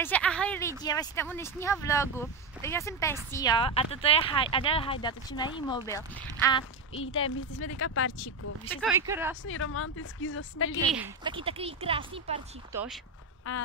Takže ahoj lidi, já vás tam u dnešního vlogu. Tak já jsem Pestí, jo, a toto je Adel Hajda, točím na její mobil. A vidíte, my jsme teďka parčíku. Takový krásný, romantický, zasněžený. Takový krásný parčík tož. A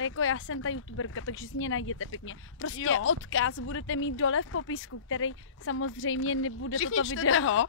jako já jsem ta youtuberka, takže si mě najděte pěkně. Prostě jo. Odkaz budete mít dole v popisku, který samozřejmě nebude toto video.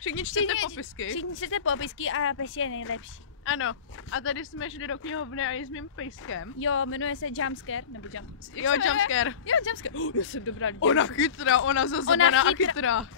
Všichni čtete popisky. Všichni čtete popisky a Pestí je nejlepší. Ano, a tady jsme šli do knihovny a je s mým pejskem. Jo, jmenuje se Jumpscare, nebo Jumpscare. Jo, Jumpscare. Jo, Jumpscare. Já jsem dobrá lidi. Ona chytrá, ona zazobaná a chytrá.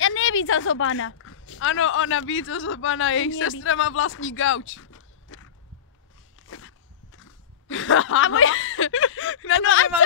Já nevíc zazobaná. Ano, ona víc zazobaná, jejich sestra má vlastní gauč. A můj... No a co?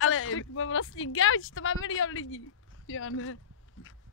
Ale mám vlastní gauč, to má milion lidí. Já ne.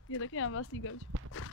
Já taky mám vlastní gauč.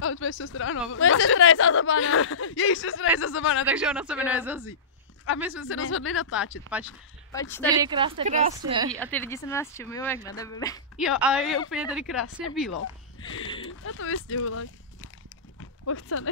Ale tvoje sestra, ano. Moje sestra je zazobaná. Jejich sestra je zazobaná, takže ona se jmenuje Zazí. A my jsme se rozhodli natáčet, pač tady je krásné prostředí a ty lidi se na nás čumujou jak na debili. Jo, ale je úplně tady krásně bílo. A to vystěhulak. Pochcaný.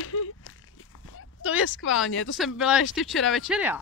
To je schválně, to jsem byla ještě včera večer já.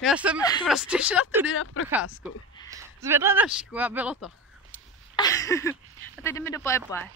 Já jsem prostě šla tudy na procházku. Zvedla nožku a bylo to. A teď jdeme do Poepoe.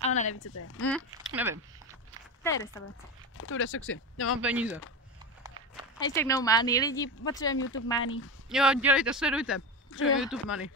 A ona neví, co to je. Nevím. To je restaurace. To bude sexy, nemám peníze. Hashtag no money, lidi, potřebujeme YouTube money. Jo, dělejte, sledujte. Potřebujeme YouTube money.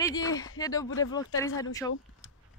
Lidi, jednou bude vlog tady s Hadušou.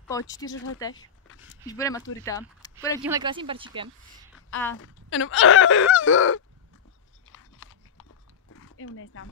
Po 4 letech. Když bude maturita. Budeme tímhle krásným parčíkem. A... Jenom... Já neznám.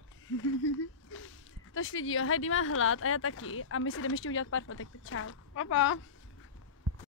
Tož lidi, jo, Heidi má hlad a já taky. A my si jdeme ještě udělat pár fotek, tak čau. Pa, pa.